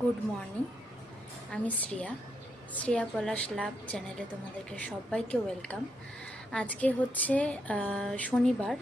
Good morning. আমি শ্রেয়া পলাশ লাভ চ্যানেলে তোমাদেরকে সবাইকে ওয়েলকাম। আজকে হচ্ছে শনিবার।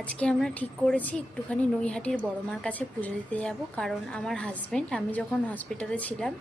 আজকে আমরা ঠিক করেছি একটুখানি নৈহাটির বড়মার কাছে পুজো দিতে যাব, কারণ আমার হাজব্যান্ড, আমি যখন হসপিটালে ছিলাম,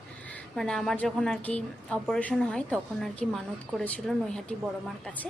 মানে আমার যখন আর কি অপারেশন হয়, তখন আর কি মানত করেছিল নৈহাটি বড়মার কাছে।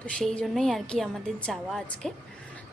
তো সেই জন্যই আর কি আমাদের যাওয়া আজকে।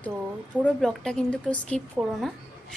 তো পুরো ব্লগটা কিন্তু কেউ স্কিপ করো না,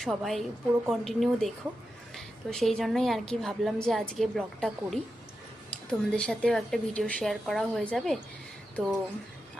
সবাই পুরো কন্টিনিউ দেখো। তো সেই জন্যই আর কি ভাবলাম যে আজকে ব্লগটা করি, তোমাদের সাথেও একটা ভিডিও শেয়ার করা হয়ে যাবে, তো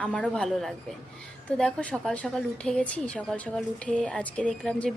আমারও ভালো লাগবে। তো দেখো, সকাল সকাল উঠে গেছি। সকাল সকাল উঠে আজকে দেখলাম যে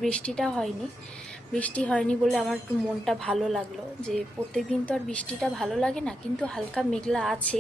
বৃষ্টি হয়নি বলে আমার একটু মনটা ভালো লাগলো। যে প্রত্যেক দিন তো আর বৃষ্টিটা ভালো লাগে না, কিন্তু হালকা মেঘলা আছে,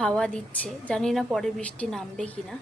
হাওয়া দিচ্ছে, জানি না পরে বৃষ্টি নামবে কি না।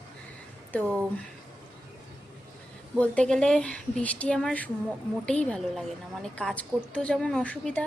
তো বলতে গেলে বৃষ্টি আমার মোটেই ভালো লাগে না, মানে কাজ করতেও যেমন অসুবিধা,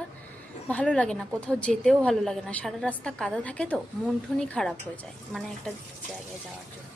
ভালো লাগে না, কোথাও যেতেও ভালো লাগে না। সারা রাস্তা কাদা থাকে, তো মন টনই খারাপ হয়ে যায় মানে একটা জায়গায় যাওয়ার জন্য।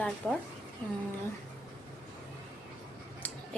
তারপর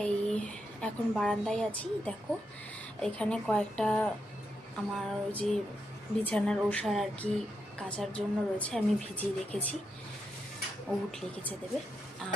এই এখন বারান্দায় আছি। দেখো, এখানে কয়েকটা আমার যে বিছানার ওষার আর কি কাচার জন্য রয়েছে, আমি ভিজিয়ে রেখেছি। ও উঠলে কেচে দেবে।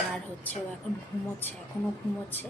আর হচ্ছে ও এখন এখনও ঘুমোচ্ছে।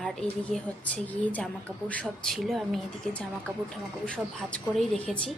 আর এদিকে হচ্ছে গিয়ে জামা কাপড় সব ছিল, আমি এদিকে জামা কাপড় সব ভাঁজ করেই রেখেছি,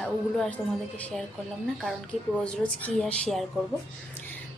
আর ওগুলো আর তোমাদেরকে শেয়ার করলাম না, কারণ কি রোজ রোজ কী আর শেয়ার করব।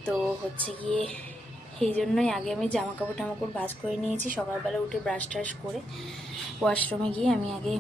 তো হচ্ছে গিয়ে এই জন্যই আগে আমি জামা কাপড় ভাঁজ করে নিয়েছি। সকালবেলা উঠে ব্রাশ ট্রাশ করে ওয়াশরুমে গিয়ে আমি আগে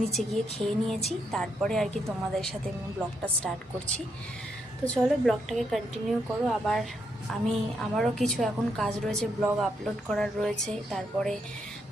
নিচে গিয়ে খেয়ে নিয়েছি, তারপরে আর কি তোমাদের সাথে আমি ব্লগটা স্টার্ট করছি। তো চলো ব্লগটাকে কন্টিনিউ করো। আবার আমারও কিছু এখন কাজ রয়েছে, ব্লগ আপলোড করার রয়েছে, তারপরে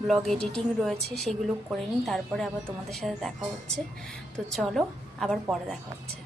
ব্লগ এডিটিং রয়েছে, সেগুলো করে নিই, তারপরে আবার তোমাদের সাথে দেখা হচ্ছে। তো চলো, আবার পরে দেখা হচ্ছে।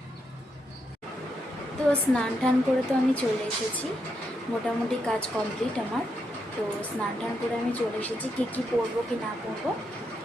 তো স্নান টান করে তো আমি চলে এসেছি, মোটামুটি কাজ কমপ্লিট আমার। তো স্নান টান করে আমি চলে এসেছি। কী পরবো কি না পরবো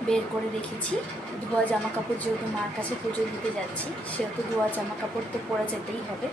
বের করে রেখেছি। ধোয়া জামা কাপড়, যেহেতু মার কাছে পুজো দিতে যাচ্ছি, সেহেতু ধোয়া জামা কাপড় তো পরে যেতেই হবে।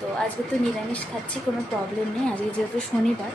তো আজকে তো নিরামিষ খাচ্ছি, কোনো প্রবলেম নেই। আজকে যেহেতু শনিবার,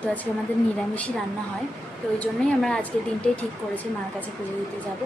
তো আজকে আমাদের নিরামিষই রান্না হয়। তো ওই জন্যই আমরা আজকের দিনটাই ঠিক করেছি মার কাছে পুজো দিতে যাব।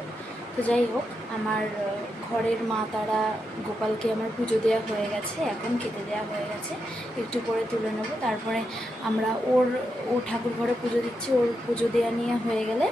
তো যাই হোক, আমার ঘরের মা তারা গোপালকে আমার পুজো দেওয়া হয়ে গেছে, এখন খেতে দেওয়া হয়ে গেছে, একটু পরে তুলে নেব। তারপরে আমরা ও ঠাকুর ঘরে পুজো দিচ্ছি, ওর পুজো দেওয়া নিয়ে হয়ে গেলে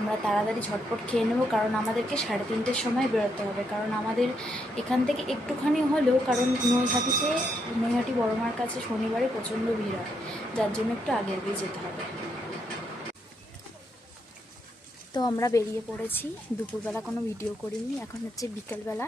আমরা তাড়াতাড়ি ঝটপট খেয়ে নেব, কারণ আমাদেরকে 3:30-র সময় বেরোতে হবে। কারণ আমাদের এখান থেকে একটুখানি হলেও, কারণ নৈহাটি বড়মার কাছে শনিবারে প্রচণ্ড ভিড় হয়, যার জন্য একটু আগে যেতে হবে। তো আমরা বেরিয়ে পড়েছি। দুপুরবেলা কোনো ভিডিও করিনি, এখন হচ্ছে বিকেলবেলা,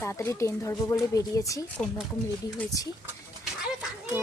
তাড়াতাড়ি ট্রেন ধরবো বলে বেরিয়েছি, কোনোরকম রেডি হয়েছি। তো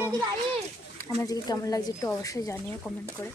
আমার দিকে কেমন লাগছে একটু অবশ্যই জানিও কমেন্ট করে।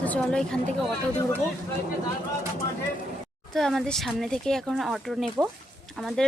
তো চলো, এখান থেকে অটো ধরবো। তো আমাদের সামনে থেকে এখন অটো নেব। আমাদের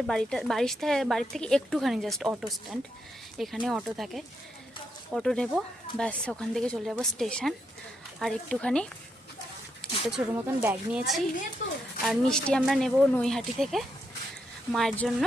বাড়ির থেকে একটুখানি জাস্ট অটো স্ট্যান্ড, এখানে অটো থাকে, অটো নেব, ব্যাস ওখান থেকে চলে যাব স্টেশন। আর একটুখানি একটা ছোটো মতন ব্যাগ নিয়েছি, আর মিষ্টি আমরা নেব নৈহাটি থেকে মায়ের জন্য।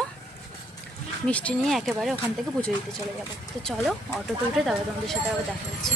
মিষ্টি নিয়ে একেবারে ওখান থেকে পুজো দিতে চলে যাব। তো চলো, অটোতে উঠে তারপর তোমাদের সাথে আবার দেখা হচ্ছে।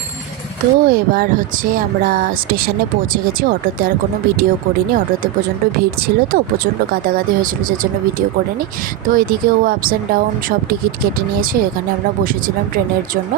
তো এবার হচ্ছে আমরা স্টেশনে পৌঁছে গেছি। অটোতে আর কোনো ভিডিও করিনি, অটোতে প্রচণ্ড ভিড় ছিল, তো প্রচণ্ড গাদাগাদি হয়েছিল, যার জন্য ভিডিও করিনি। তো এদিকেও আপস অ্যান্ড ডাউন সব টিকিট কেটে নিয়েছে, এখানে আমরা বসেছিলাম ট্রেনের জন্য।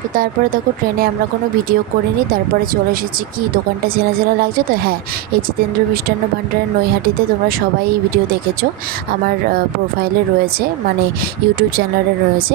তো তারপরে দেখো, ট্রেনে আমরা কোনো ভিডিও করিনি, তারপরে চলে এসেছি। কি দোকানটা চেনা চেনা লাগছে তো? হ্যাঁ, এই জিতেন্দ্র মিষ্টান্ন ভাণ্ডারের নৈহাটিতে তোমরা সবাই এই ভিডিও দেখেছো, আমার প্রোফাইলে রয়েছে, মানে ইউটিউব চ্যানেলে রয়েছে।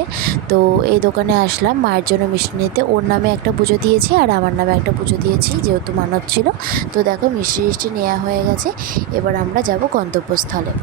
তো এই দোকানে আসলাম মায়ের জন্য মিষ্টি নিতে। ওর নামে একটা পুজো দিয়েছি আর আমার নামে একটা পুজো দিয়েছি, যেহেতু মানত ছিল। তো দেখো, মিষ্টি নেওয়া হয়ে গেছে, এবার আমরা যাব গন্তব্যস্থলে।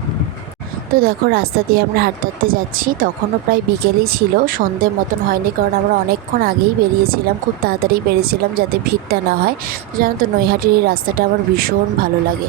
তো দেখো, রাস্তা দিয়ে আমরা হাঁটতে হাঁটতে যাচ্ছি, তখনও প্রায় বিকেলই ছিল, সন্ধ্যে মতন হয়নি, কারণ আমরা অনেকক্ষণ আগেই বেরিয়েছিলাম, খুব তাড়াতাড়ি বেরিয়েছিলাম যাতে ভিড়টা না হয়। তো জানো তো, নৈহাটির এই রাস্তাটা আমার ভীষণ ভালো লাগে।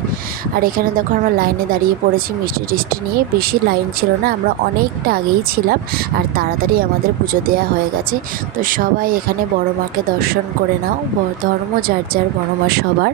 আর এখানে দেখো, আমরা লাইনে দাঁড়িয়ে পড়েছি মিষ্টি টিষ্টি নিয়ে, বেশি লাইন ছিল না, আমরা অনেকটা আগেই ছিলাম, আর তাড়াতাড়ি আমাদের পুজো দেওয়া হয়ে গেছে। তো সবাই এখানে বড় মাকে দর্শন করে নাও, ধর্ম যার যার, বড় মা সবার,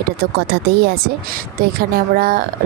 এটা তো কথাতেই আছে। তো এখানে আমরা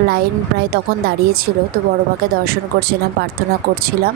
লাইন প্রায় তখন দাঁড়িয়েছিল, তো বড় মাকে দর্শন করছিলাম, প্রার্থনা করছিলাম।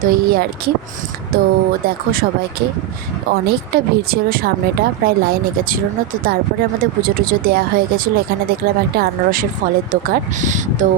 তো এই আর কি। তো দেখো সবাইকে অনেকটা ভিড় ছিল, সামনেটা প্রায় লাইন এগেছিল না। তো তারপরে আমাদের পুজো টুজো দেওয়া হয়ে গেছিলো। এখানে দেখলাম একটা আনারসের ফলের দোকান। তো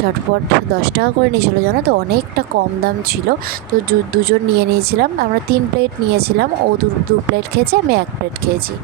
ঝটপট 10 টাকা করে নিয়েছিল, জানো তো, অনেকটা কম দাম ছিল। তো দুজন নিয়ে নিয়েছিলাম, আমরা 3 প্লেট নিয়েছিলাম। ও দু প্লেট খেয়েছে, আমি 1 প্লেট খেয়েছি।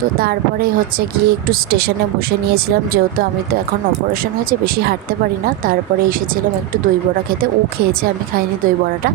তো তারপরে হচ্ছে গিয়ে একটু স্টেশনে বসে নিয়েছিলাম, যেহেতু আমি তো এখন অপারেশন হয়েছে, বেশি হাঁটতে পারি না। তারপরে এসেছিলাম একটু দই বড়া খেতে। ও খেয়েছে, আমি খাইনি দই বড়াটা।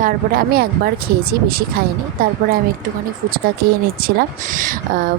তারপরে আমি একবার খেয়েছি, বেশি খাইনি। তারপরে আমি একটুখানি ফুচকা খেয়ে নিচ্ছিলাম।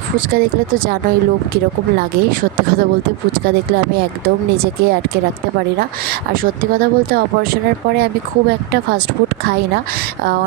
ফুচকা দেখলে তো জানোই লোভ কীরকম লাগে। সত্যি কথা বলতে ফুচকা দেখলে আমি একদম নিজেকে আটকে রাখতে পারি না। আর সত্যি কথা বলতে অপারেশনের পরে আমি খুব একটা ফাস্ট ফুড খাই না,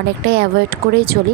অনেকটাই অ্যাভয়েড করেই চলি।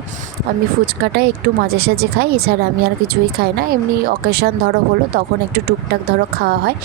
আমি ফুচকাটাই একটু মাঝে সাঝে খাই, এছাড়া আমি আর কিছুই খাই না। এমনি অকেশান ধরো হলো তখন একটু টুকটাক ধরো খাওয়া হয়,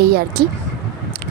এই আর কি।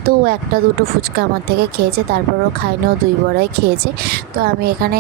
তো একটা দুটো ফুচকা আমার থেকে খেয়েছে, তারপরেও খায়নি, ও দই বড়াই খেয়েছে। তো আমি এখানে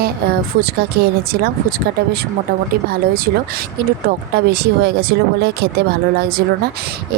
ফুচকা খেয়ে নিচ্ছিলাম। ফুচকাটা বেশ মোটামুটি ভালোই ছিল, কিন্তু টকটা বেশি হয়ে গেছিলো বলে খেতে ভালো লাগছিলো না,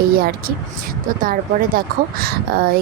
এই আর কি। তো তারপরে দেখো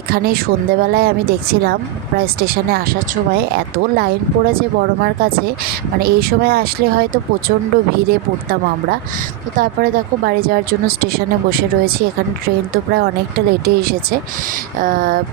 এখানে সন্ধেবেলায় আমি দেখছিলাম প্রায় স্টেশনে আসার সময় এত লাইন পড়েছে বড়মার কাছে, মানে এই সময় আসলে হয়তো প্রচণ্ড ভিড়ে পড়তাম আমরা। তো তারপরে দেখো বাড়ি যাওয়ার জন্য স্টেশনে বসে রয়েছি। এখানে ট্রেন তো প্রায় অনেকটা লেটে এসেছে।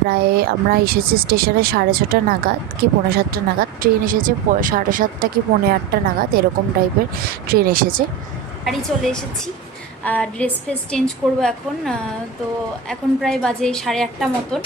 প্রায় আমরা এসেছি স্টেশনে 6:30 নাগাদ কি 7:45 নাগাদ। ট্রেন এসেছে 7:30 কি 8:45 নাগাদ, এরকম টাইপের ট্রেন এসেছে। বাড়ি চলে এসেছি, ড্রেস ফ্রেস চেঞ্জ করবো এখন। তো এখন প্রায় বাজে 8:30 মতন।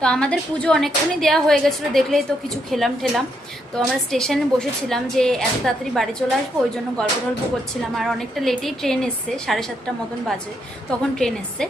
তো আমাদের পুজো অনেকক্ষণই দেওয়া হয়ে গেছিলো, দেখলেই তো কিছু খেলাম ঠেলাম। তো আমরা স্টেশনে বসেছিলাম যে এত তাড়াতাড়ি বাড়ি চলে আসবো, ওই জন্য গল্প টল্প করছিলাম। আর অনেকটা লেটেই ট্রেন এসছে, 7:30 মতন বাজে তখন ট্রেন এসছে।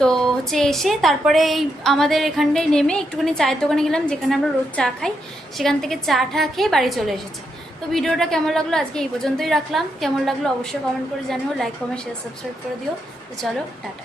তো হচ্ছে এসে তারপরে এই আমাদের এখানটায় নেমে একটুখানি চায়ের দোকানে গেলাম, যেখানে আমরা রোজ চা খাই। সেখান থেকে চা খেয়ে বাড়ি চলে এসেছি। তো ভিডিওটা কেমন লাগলো আজকে এই পর্যন্তই রাখলাম। কেমন লাগলো অবশ্যই কমেন্ট করে জানিও, লাইক কমেন্ট শেয়ার সাবস্ক্রাইব করে দিও। তো চলো টাটা।